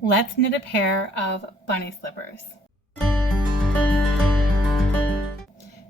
Let's knit a pair of bunny slippers.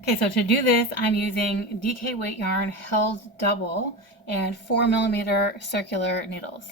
Okay, so to do this, I'm using DK weight yarn held double and 4mm circular needles.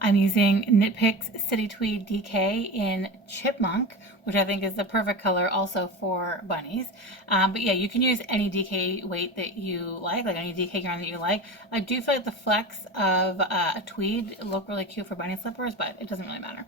I'm using Knit Picks City Tweed DK in Chipmunk, which I think is the perfect color also for bunnies. But yeah, you can use any DK weight that you like any DK yarn that you like. I do feel like the flecks of a tweed look really cute for bunny slippers, but it doesn't really matter.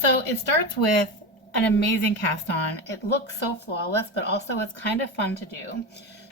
So it starts with an amazing cast on. It looks so flawless, but also it's kind of fun to do.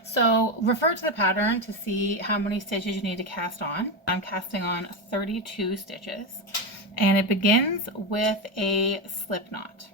So refer to the pattern to see how many stitches you need to cast on. I'm casting on 32 stitches, and it begins with a slip knot.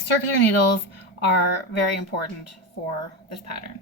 Circular needles are very important for this pattern.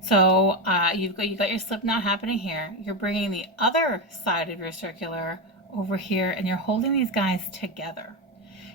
So you've got your slip knot happening here. You're bringing the other side of your circular over here, and you're holding these guys together.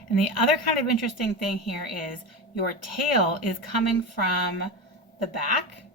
And the other kind of interesting thing here is your tail is coming from the back.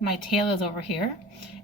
My tail is over here,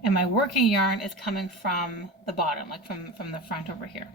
and my working yarn is coming from the bottom, like from the front over here.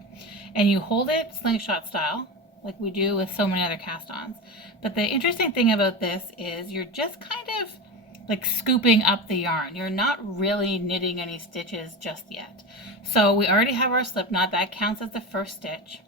And you hold it slingshot style, like we do with so many other cast-ons. But the interesting thing about this is you're just kind of like scooping up the yarn. You're not really knitting any stitches just yet. So we already have our slip knot. That counts as the first stitch.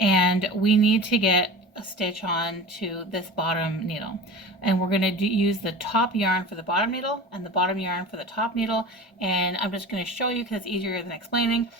And we need to get a stitch on to this bottom needle, and we're going to use the top yarn for the bottom needle and the bottom yarn for the top needle. And I'm just going to show you because it's easier than explaining.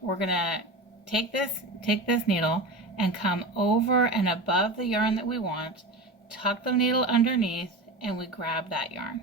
We're going to take this needle and come over and above the yarn that we want, tuck the needle underneath, and we grab that yarn,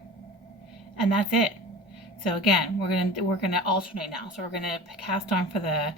and that's it. So again, we're going to alternate now. So we're going to cast on for the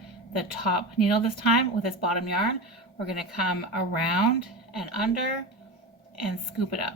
top needle this time with this bottom yarn. We're going to come around and under and scoop it up.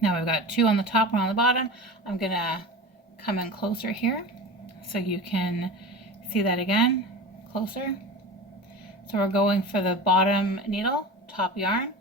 Now we've got two on the top, one on the bottom. I'm going to come in closer here so you can see that again, closer. So we're going for the bottom needle, top yarn,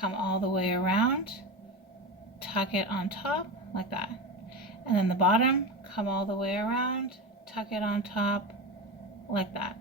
come all the way around, tuck it on top like that. And then the bottom, come all the way around, tuck it on top like that.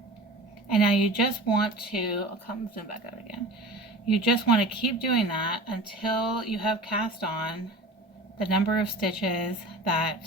And now you just want to, I'll come zoom back out again. You just want to keep doing that until you have cast on the number of stitches that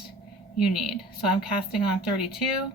you need. So I'm casting on 32,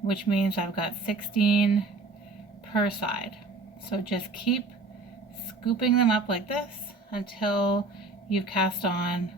which means I've got 16 per side. So just keep scooping them up like this until you've cast on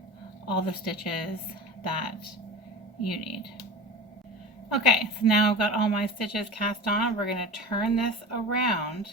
all the stitches that you need. Okay, so now I've got all my stitches cast on. We're going to turn this around.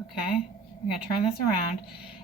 Okay, we're going to turn this around,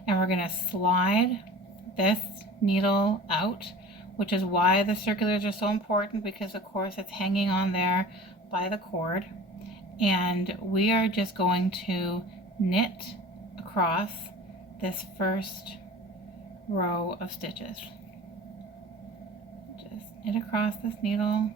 and we're going to slide this needle out, which is why the circulars are so important, because of course it's hanging on there by the cord. And we are just going to knit across this first row of stitches. Just knit across this needle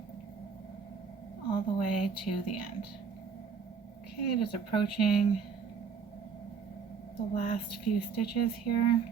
all the way to the end. Okay, just approaching the last few stitches here.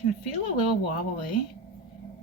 Can feel a little wobbly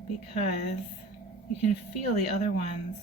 because you can feel the other ones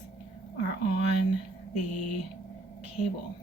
are on the cable.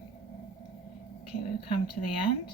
Okay, we've come to the end.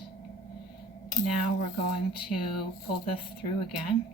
Now we're going to pull this through again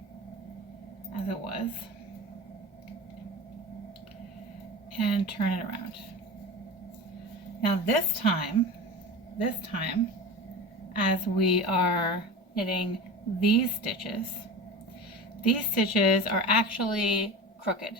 as it was and turn it around. Now this time, as we are knitting these stitches are actually crooked.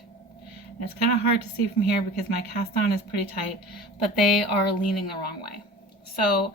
And it's kind of hard to see from here because my cast on is pretty tight, but they are leaning the wrong way. So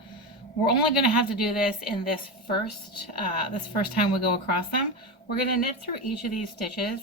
we're only going to have to do this in this first time we go across them. We're going to knit through each of these stitches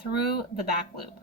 through the back loop.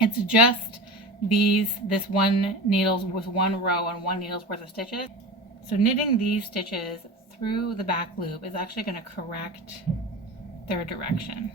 It's just this one needle's with one row and one needle's worth of stitches. So knitting these stitches through the back loop is actually going to correct their direction.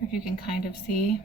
If you can kind of see,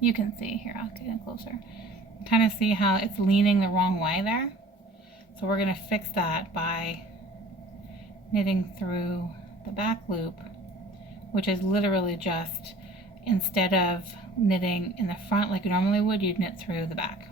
you can see here, I'll get in closer. Kind of see how it's leaning the wrong way there. So we're going to fix that by knitting through the back loop, which is literally just instead of knitting in the front like you normally would, you'd knit through the back.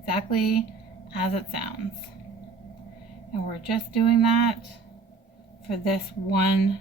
Exactly as it sounds. And we're just doing that for this one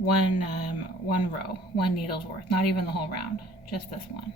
row, one needle's worth, not even the whole round, just this one.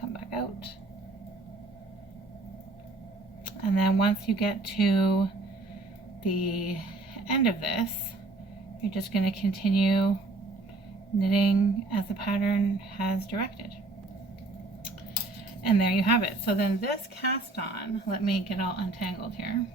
Come back out. And then once you get to the end of this, you're just going to continue knitting as the pattern has directed. And there you have it. So then this cast on, let me get all untangled here.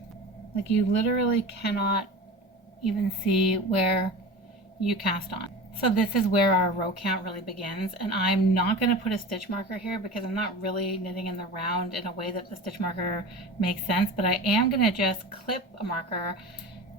Like, you literally cannot even see where you cast on. So this is where our row count really begins, and I'm not going to put a stitch marker here because I'm not really knitting in the round in a way that the stitch marker makes sense, but I am going to just clip a marker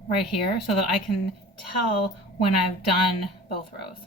right here so that I can tell when I've done both rows,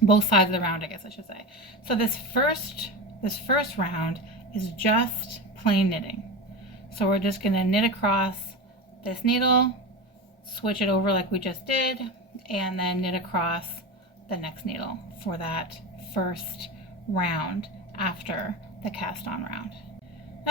both sides of the round, I guess I should say. So this first round is just plain knitting. So we're just going to knit across this needle, switch it over like we just did, and then knit across the next needle for that first round after the cast on round.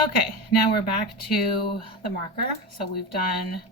Okay, now we're back to the marker. So we've done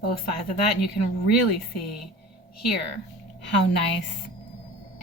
both sides of that, and you can really see here how nice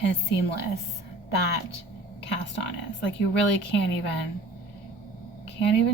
and seamless that cast on is. Like, you really can't even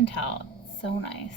tell. It's so nice.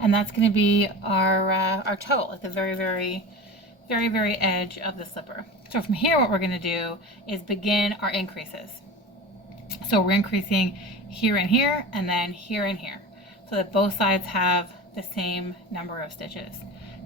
And that's going to be our toe at the very, very edge of the slipper. So from here, what we're going to do is begin our increases. So we're increasing here and here, and then here and here, so that both sides have the same number of stitches.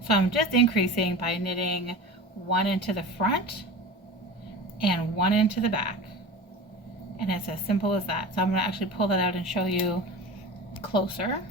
So I'm just increasing by knitting one into the front and one into the back. And it's as simple as that. So I'm going to actually pull that out and show you closer.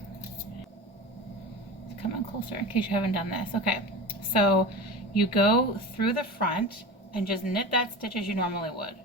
Come on closer in case you haven't done this. Okay, so you go through the front and just knit that stitch as you normally would.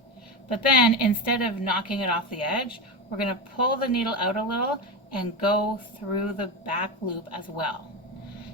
But then instead of knocking it off the edge, we're going to pull the needle out a little and go through the back loop as well.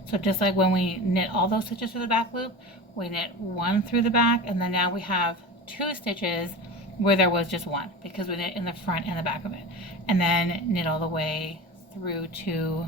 So just like when we knit all those stitches through the back loop, we knit one through the back, and then now we have two stitches where there was just one, because we knit in the front and the back of it, and then knit all the way through to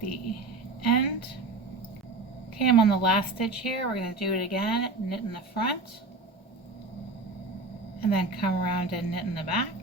the end. Okay, I'm on the last stitch here. We're going to do it again, knit in the front, and then come around and knit in the back.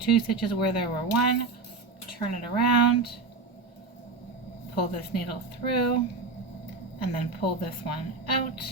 Two stitches where there were one, turn it around, pull this needle through, and then pull this one out.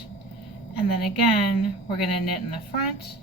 And then again, we're going to knit in the front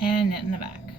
and knit in the back.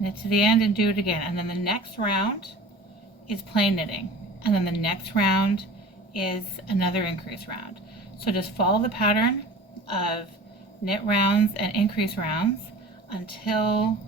Knit to the end and do it again. And then the next round is plain knitting. And then the next round is another increase round. So just follow the pattern of knit rounds and increase rounds until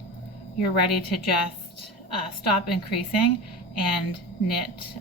you're ready to just stop increasing and knit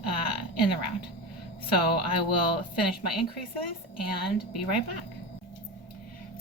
in the round. So I will finish my increases and be right back.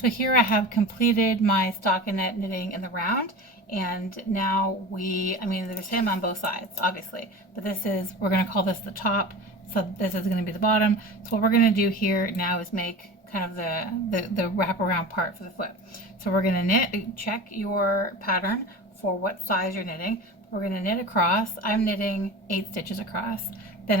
So here I have completed my stockinette knitting in the round, and now there's the same on both sides, obviously, but we're going to call this the top, so this is going to be the bottom. So what we're going to do here now is make kind of the wraparound part for the foot. So we're going to check your pattern for what size you're knitting. We're going to knit across. I'm knitting 8 stitches across, then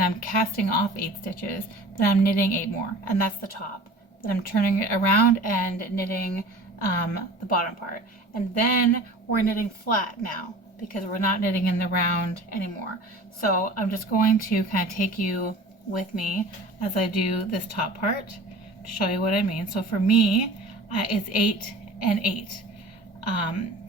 I'm casting off 8 stitches, then I'm knitting 8 more, and that's the top. Then I'm turning it around and knitting the bottom part, and then we're knitting flat now because we're not knitting in the round anymore. So I'm just going to kind of take you with me as I do this top part to show you what I mean. So for me, it's 8 and 8.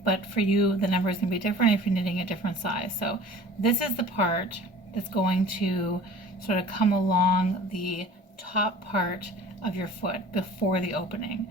But for you, the number is going to be different if you're knitting a different size. So this is the part that's going to sort of come along the top part of your foot before the opening.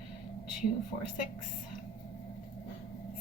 2, 4, 6,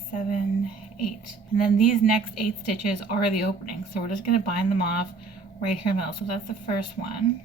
7, 8. And then these next 8 stitches are the opening. So we're just going to bind them off right here in the middle. So that's the first one.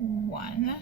1,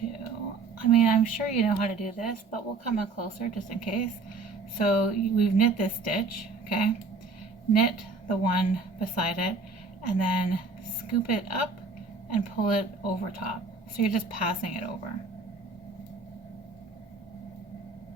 2. I'm sure you know how to do this, but we'll come up closer just in case. So we've knit this stitch, okay? knit the one beside it, and then scoop it up and pull it over top. So you're just passing it over.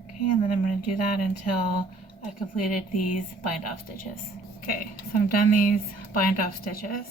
Okay, and then I'm going to do that until I've completed these bind off stitches. Okay, so I'm done these bind off stitches,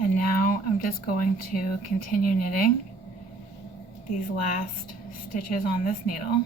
and now I'm just going to continue knitting these last stitches on this needle.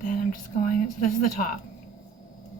Then I'm just going, so this is the top.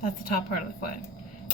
That's the top part of the foot.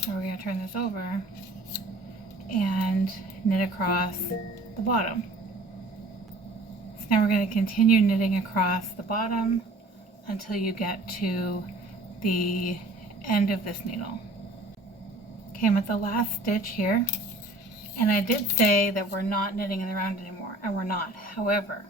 Now we're going to turn this over and knit across the bottom. So now we're going to continue knitting across the bottom until you get to the end of this needle. Okay, I'm at the last stitch here, and I did say that we're not knitting in the round anymore, and we're not. However,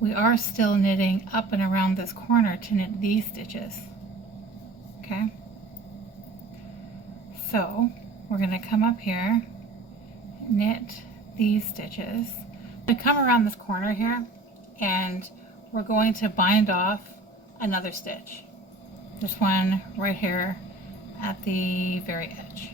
we are still knitting up and around this corner to knit these stitches. Okay, so we're going to come up here, knit these stitches. We come around this corner here, and we're going to bind off another stitch. This one right here at the very edge.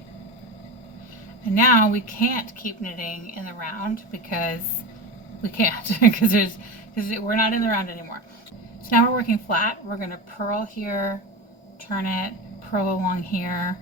And now we can't keep knitting in the round because we can't because we're not in the round anymore. So now we're working flat. We're going to purl here, turn it, purl along here,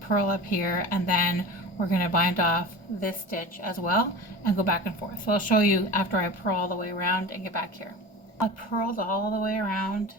purl up here, and then we're going to bind off this stitch as well and go back and forth. So I'll show you after I purl all the way around and get back here. I purled all the way around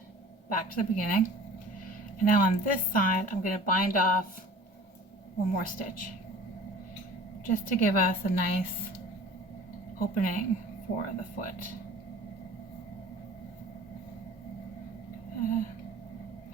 back to the beginning, and now on this side I'm going to bind off one more stitch just to give us a nice opening for the foot.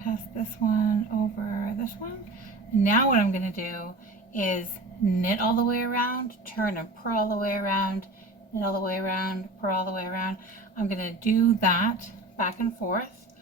Pass this one over this one. Now what I'm going to do is knit all the way around, turn and purl all the way around, knit all the way around, purl all the way around. I'm going to do that back and forth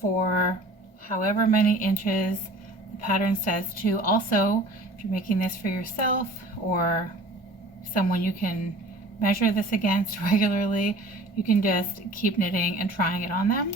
for however many inches the pattern says to. Also, if you're making this for yourself or someone you can measure this against regularly, you can just keep knitting and trying it on them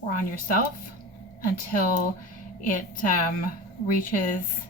or on yourself until it reaches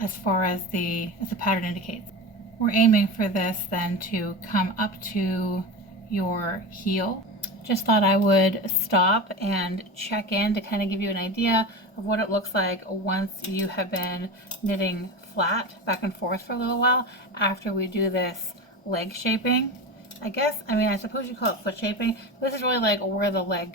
as far as the pattern indicates. We're aiming for this then to come up to your heel. Just thought I would stop and check in to kind of give you an idea of what it looks like once you have been knitting flat back and forth for a little while after we do this leg shaping. I suppose you call it foot shaping. This is really like where the leg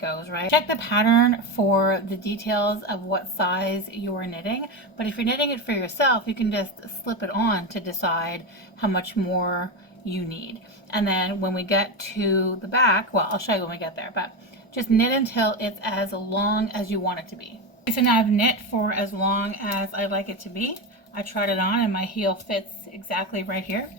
goes, right? Check the pattern for the details of what size you're knitting, but if you're knitting it for yourself, you can just slip it on to decide how much more you need. And then when we get to the back, well, I'll show you when we get there, but just knit until it's as long as you want it to be. So now I've knit for as long as I like it to be. I tried it on and my heel fits exactly right here.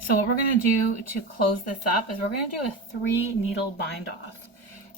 So what we're going to do to close this up is we're going to do a 3 needle bind off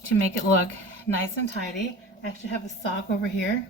to make it look nice and tidy. I actually have a sock over here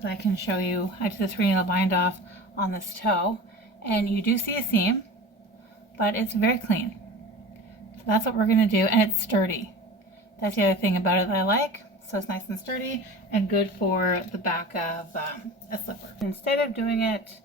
that I can show you. I did the 3 needle bind off on this toe, and you do see a seam, but it's very clean. So that's what we're going to do, and it's sturdy. That's the other thing about it that I like. So it's nice and sturdy and good for the back of a slipper. Instead of doing it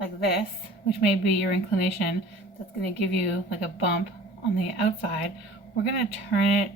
like this, which may be your inclination, that's going to give you like a bump on the outside, we're going to turn it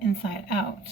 inside out.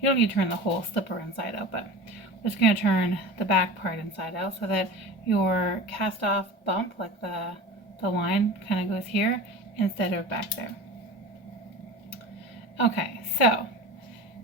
You don't need to turn the whole slipper inside out, but we're just going to turn the back part inside out so that your cast off bump, like the line kind of goes here instead of back there. Okay, so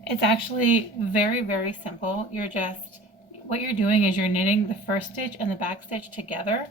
it's actually very, very simple. What you're doing is you're knitting the first stitch and the back stitch together,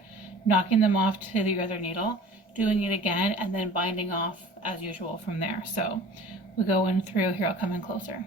knocking them off to the other needle, doing it again, and then binding off as usual from there. So we go in through here, I'll come in closer.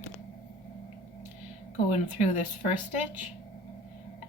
Go in through this first stitch,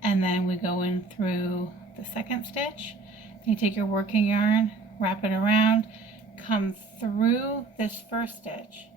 and then we go in through the second stitch. You take your working yarn, wrap it around, come through this first stitch,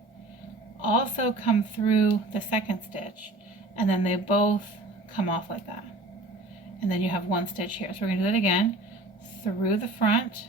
also come through the second stitch, and then they both come off like that. And then you have one stitch here. So we're going to do that again, through the front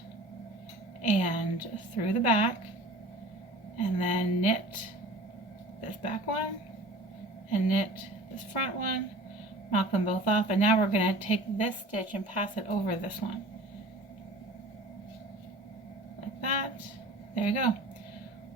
and through the back, and then knit this back one and knit this front one, knock them both off, and now we're going to take this stitch and pass it over this one. Like that. There you go.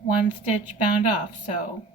One stitch bound off. So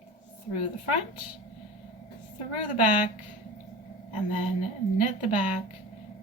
through the front, through the back, and then knit the back,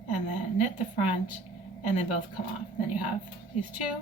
and then knit the front, and they both come off. Then you have these two,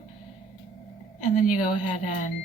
and then you go ahead and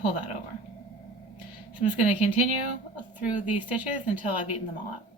pull that over. So I'm just going to continue through these stitches until I've eaten them all up.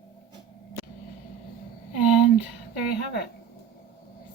And there you have it.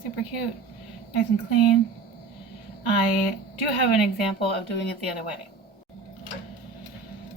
Super cute, nice and clean. I do have an example of doing it the other way.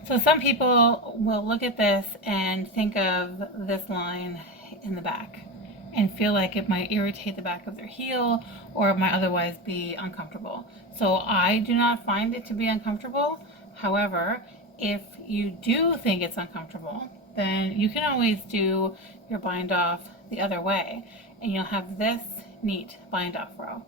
So some people will look at this and think of this line in the back and feel like it might irritate the back of their heel or it might otherwise be uncomfortable. So I do not find it to be uncomfortable. However, if you do think it's uncomfortable, then you can always do your bind off the other way and you'll have this neat bind off row.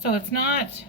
So it's not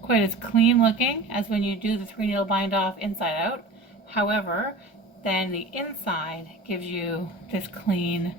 quite as clean looking as when you do the 3 needle bind off inside out. However, then the inside gives you this clean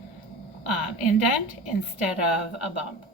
indent instead of a bump.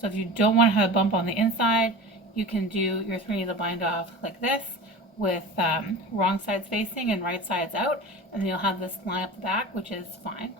So if you don't want to have a bump on the inside, you can do your 3 needle bind off like this with wrong sides facing and right sides out, and then you'll have this line up the back, which is fine.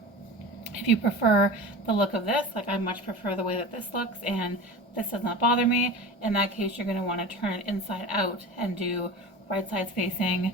If you prefer the look of this, like I much prefer the way that this looks and this does not bother me, in that case you're going to want to turn it inside out and do right sides facing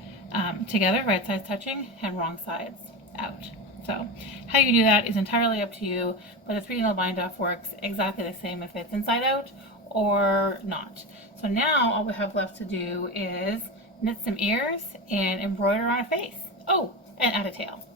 together, right sides touching, and wrong sides out. So how you do that is entirely up to you, but the 3 needle bind off works exactly the same if it's inside out or not. So now all we have left to do is knit some ears and embroider on a face. Oh, and add a tail.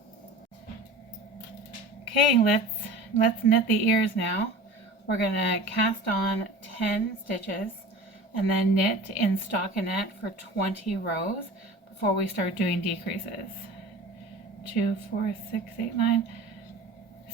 Okay, let's knit the ears now. We're gonna cast on 10 stitches and then knit in stockinette for 20 rows before we start doing decreases. 2, 4, 6, 8, 9.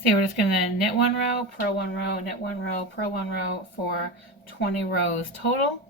So we're just gonna knit 1 row, purl 1 row, knit 1 row, purl 1 row for 20 rows total.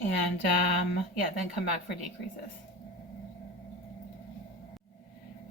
And yeah, then come back for decreases.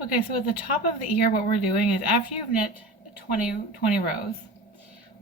Okay, so at the top of the ear, what we're doing is after you've knit 20 rows,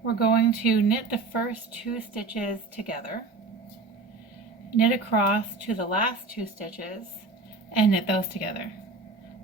we're going to knit the first 2 stitches together, knit across to the last 2 stitches, and knit those together.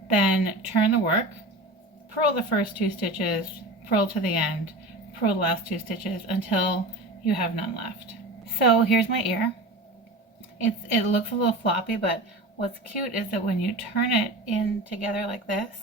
Then turn the work, purl the first 2 stitches, purl to the end, purl the last 2 stitches until you have none left. So here's my ear. It looks a little floppy, but what's cute is that when you turn it in together like this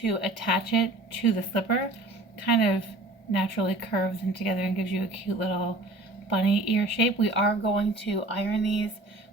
to attach it to the slipper, kind of naturally curves in together and gives you a cute little bunny ear shape. We are going to iron these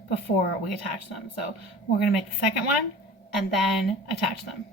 before we attach them. So we're going to make the second one and then attach them.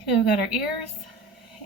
Okay, we've got our ears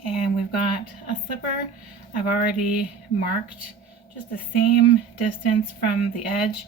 and we've got a slipper. I've already marked just the same distance from the edge.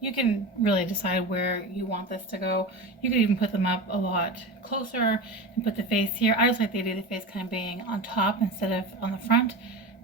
You can really decide where you want this to go. You could even put them up a lot closer and put the face here. I just like the idea of the face kind of being on top instead of on the front,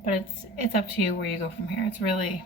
but it's up to you where you go from here. It's really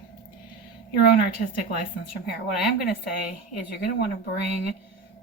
your own artistic license from here. What I am going to say is you're going to want to bring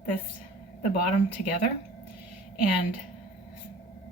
the bottom together and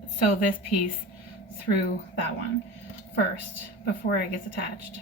sew this piece through that one first before it gets attached,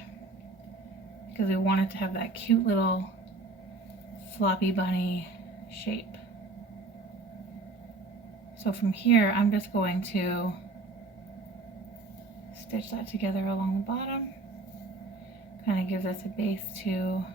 because we want it to have that cute little floppy bunny shape. So from here I'm just going to stitch that together along the bottom. Kind of gives us a base to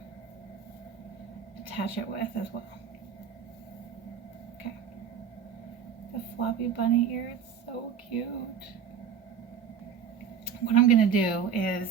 attach it with as well. Okay, the floppy bunny ear, it's so cute. What I'm going to do is,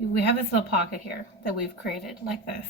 we have this little pocket here that we've created like this.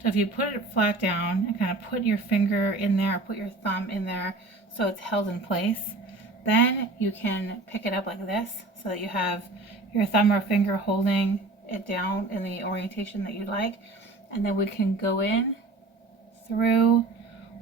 So if you put it flat down and kind of put your finger in there, or put your thumb in there so it's held in place, then you can pick it up like this so that you have your thumb or finger holding it down in the orientation that you like. And then we can go in through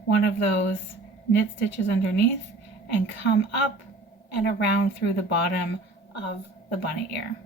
one of those knit stitches underneath and come up and around through the bottom of the bunny ear.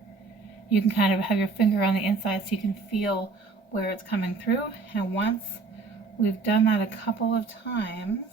You can kind of have your finger on the inside so you can feel where it's coming through. And once we've done that a couple of times,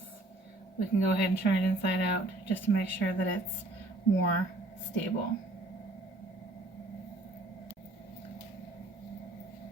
we can go ahead and turn it inside out just to make sure that it's more stable.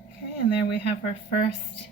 Okay, and there we have our first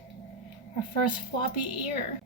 floppy ear.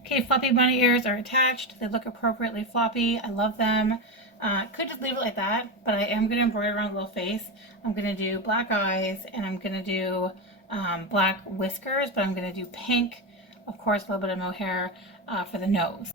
Okay, floppy bunny ears are attached. They look appropriately floppy. I love them. Could just leave it like that, but I am going to embroider around the little face. I'm going to do black eyes, and I'm going to do black whiskers, but I'm going to do pink, of course, a little bit of mohair for the nose.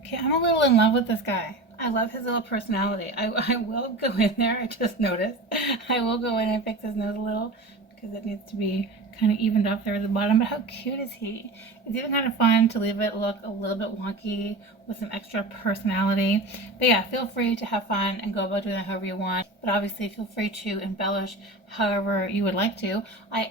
Okay, I'm a little in love with this guy. I love his little personality. I will go in there, I just noticed. I will go in and fix his nose a little because it needs to be kind of evened up there at the bottom, but how cute is he? It's even kind of fun to leave it look a little bit wonky with some extra personality. But yeah, feel free to have fun and go about doing that however you want, but obviously feel free to embellish however you would like to. I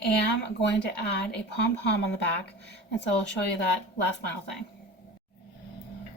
am going to add a pom-pom on the back, and so I'll show you that last final thing.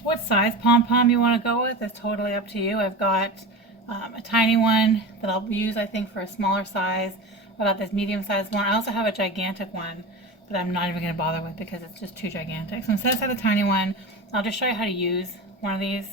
What size pom-pom you want to go with is totally up to you. I've got a tiny one that I'll use, I think, for a smaller size. I've got this medium-sized one. I also have a gigantic one that I'm not even going to bother with because it's just too gigantic. So instead of the tiny one, I'll just show you how to use one of these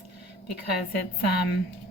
because it's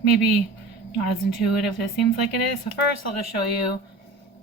maybe not as intuitive as it seems like it is. So first, I'll just show you.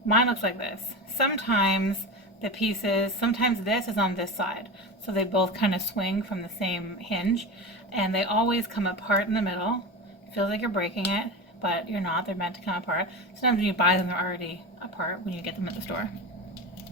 Mine looks like this. Sometimes the pieces, sometimes this is on this side. So they both kind of swing from the same hinge, and they always come apart in the middle. It feels like you're breaking it, but you're not. They're meant to come apart. Sometimes when you buy them, they're already apart when you get them at the store.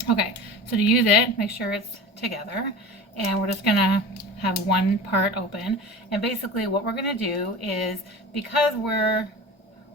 Okay, so to use it, make sure it's together, and we're just gonna have one part open. And basically what we're gonna do is, because we're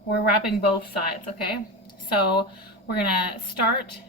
wrapping both sides, okay? So we're gonna start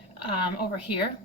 over here,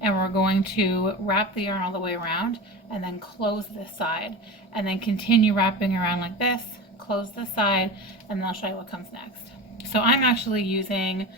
and we're going to wrap the yarn all the way around and then close this side, and then continue wrapping around like this, close this side, and then I'll show you what comes next. So I'm actually using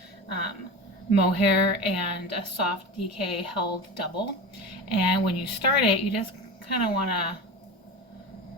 mohair and a soft DK held double, and when you start it, you just kind of want to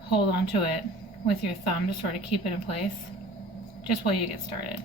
hold onto it with your thumb to sort of keep it in place just while you get started.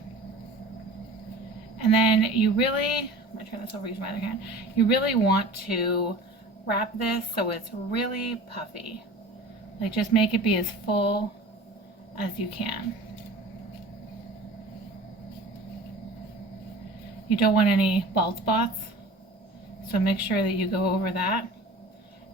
And then you really, I'm going to turn this over, use my other hand. You really want to wrap this so it's really puffy. Like, just make it be as full as you can. You don't want any bald spots, so make sure that you go over that.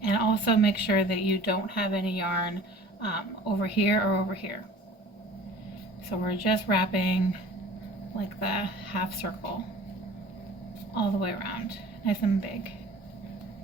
And also make sure that you don't have any yarn over here or over here. So we're just wrapping like the half circle all the way around, nice and big.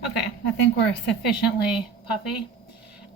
Okay, I think we're sufficiently puffy,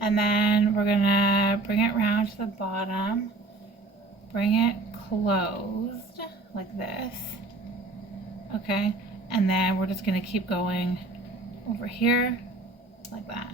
and then we're gonna bring it around to the bottom, bring it closed like this, okay, and then we're just gonna keep going over here like that.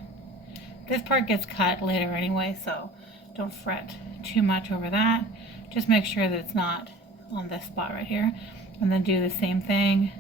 This part gets cut later anyway, so don't fret too much over that. Just make sure that it's not on this spot right here, and then do the same thing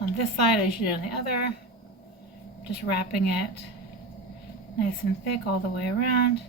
on this side as you did on the other, just wrapping it nice and thick all the way around.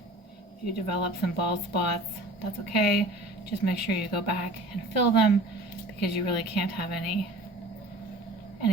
If you develop some bald spots, that's okay. Just make sure you go back and fill them, because you really can't have any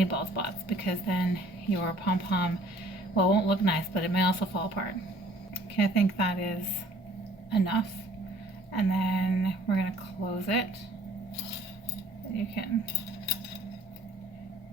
bald spots, because then your pom-pom, well, it won't look nice, but it may also fall apart. Okay, I think that is enough. And then we're going to close it. You can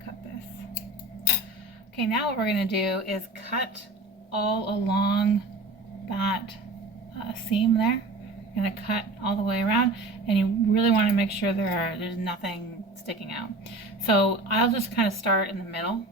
cut this. Okay, now what we're going to do is cut all along that seam there. You're going to cut all the way around, and you really want to make sure there's nothing sticking out. So I'll just kind of start in the middle.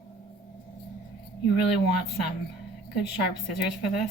You really want some good sharp scissors for this.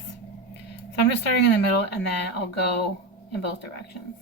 So I'm just starting in the middle, and then I'll go in both directions.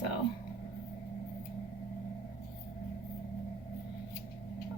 So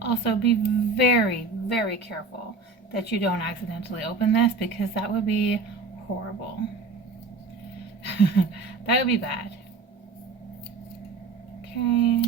also be very, very careful that you don't accidentally open this, because that would be horrible. That would be bad. Okay,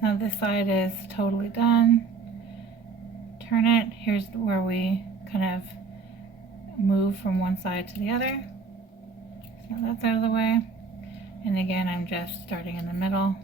so this side is totally done. Turn it. Here's where we kind of move from one side to the other. So that's out of the way. And again, I'm just starting in the middle,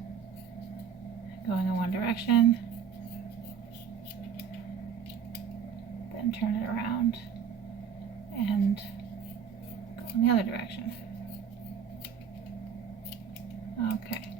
going in one direction, then turn it around and go in the other direction. Okay,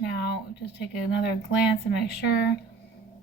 now just take another glance and make sure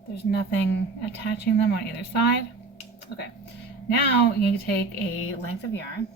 there's nothing attaching them on either side. Okay, now you need to take a length of yarn,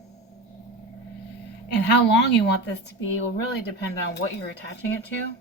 and how long you want this to be will really depend on what you're attaching it to.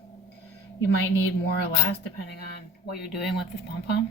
You might need more or less depending on what you're doing with this pom-pom.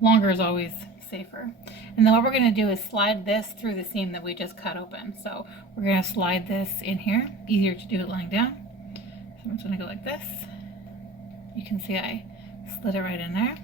Longer is always safer. And then what we're going to do is slide this through the seam that we just cut open. So we're going to slide this in here. Easier to do it lying down. So I'm just going to go like this. You can see I slid it right in there.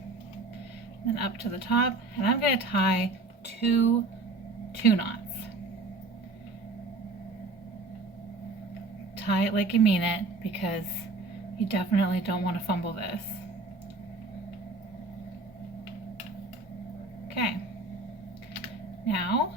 Then up to the top, and I'm going to tie two knots. Tie it like you mean it, because you definitely don't want to fumble this. Okay, now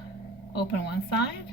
open one side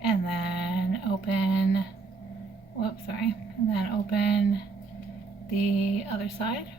and then open, and then open the other side.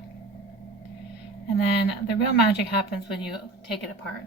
And then the real magic happens when you take it apart.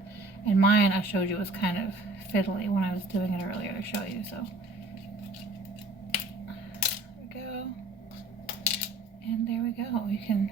And mine, I showed you, was kind of fiddly when I was doing it earlier to show you, so. And there we go. You can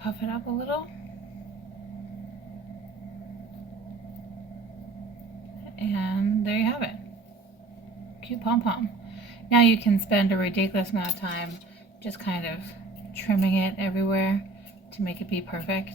puff it up a little. And there you have it. Cute pom-pom. Now you can spend a ridiculous amount of time just kind of trimming it everywhere to make it be perfect.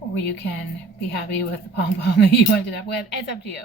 Or you can be happy with the pom-pom that you ended up with. It's up to you.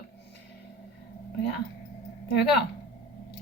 But yeah, there we go.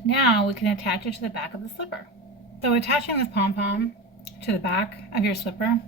Now we can attach it to the back of the slipper. So attaching this pom-pom to the back of your slipper,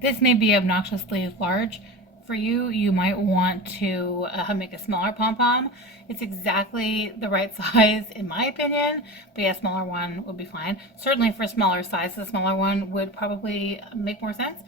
this may be obnoxiously large. For you, you might want to make a smaller pom-pom. It's exactly the right size in my opinion, but yeah, a smaller one would be fine. Certainly for smaller size, the smaller one would probably make more sense.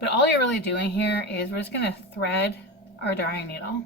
But all you're really doing here is we're just gonna thread our darning needle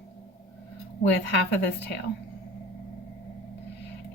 with half of this tail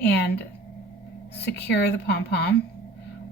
and secure the pom-pom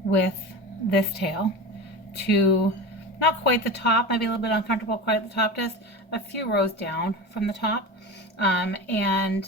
with this tail to not quite the top, maybe a little bit uncomfortable quite at the top, just a few rows down from the top, and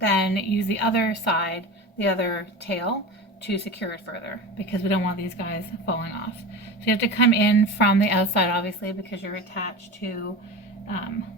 then use the other side, the other tail, to secure it further, because we don't want these guys falling off. So you have to come in from the outside, obviously, because you're attached to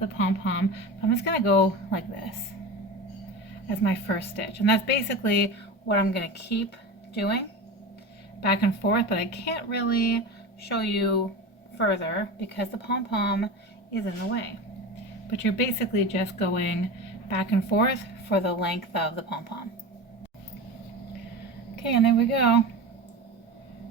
the pom-pom. I'm just going to go like this as my first stitch, and that's basically what I'm going to keep doing back and forth, but I can't really show you further because the pom-pom is in the way. But you're basically just going back and forth for the length of the pom-pom. Okay, and there we go.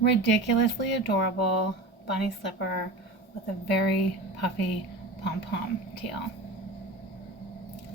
Ridiculously adorable bunny slipper with a very puffy pom-pom tail.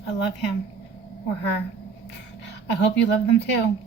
I love him or her. I hope you love them too.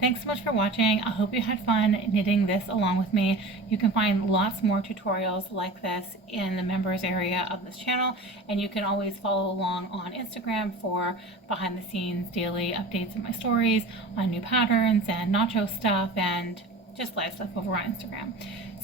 Thanks so much for watching. I hope you had fun knitting this along with me. You can find lots more tutorials like this in the members area of this channel, and you can always follow along on Instagram for behind the scenes daily updates of my stories on new patterns and nacho stuff and just live stuff over on Instagram.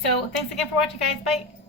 So thanks again for watching, guys. Bye.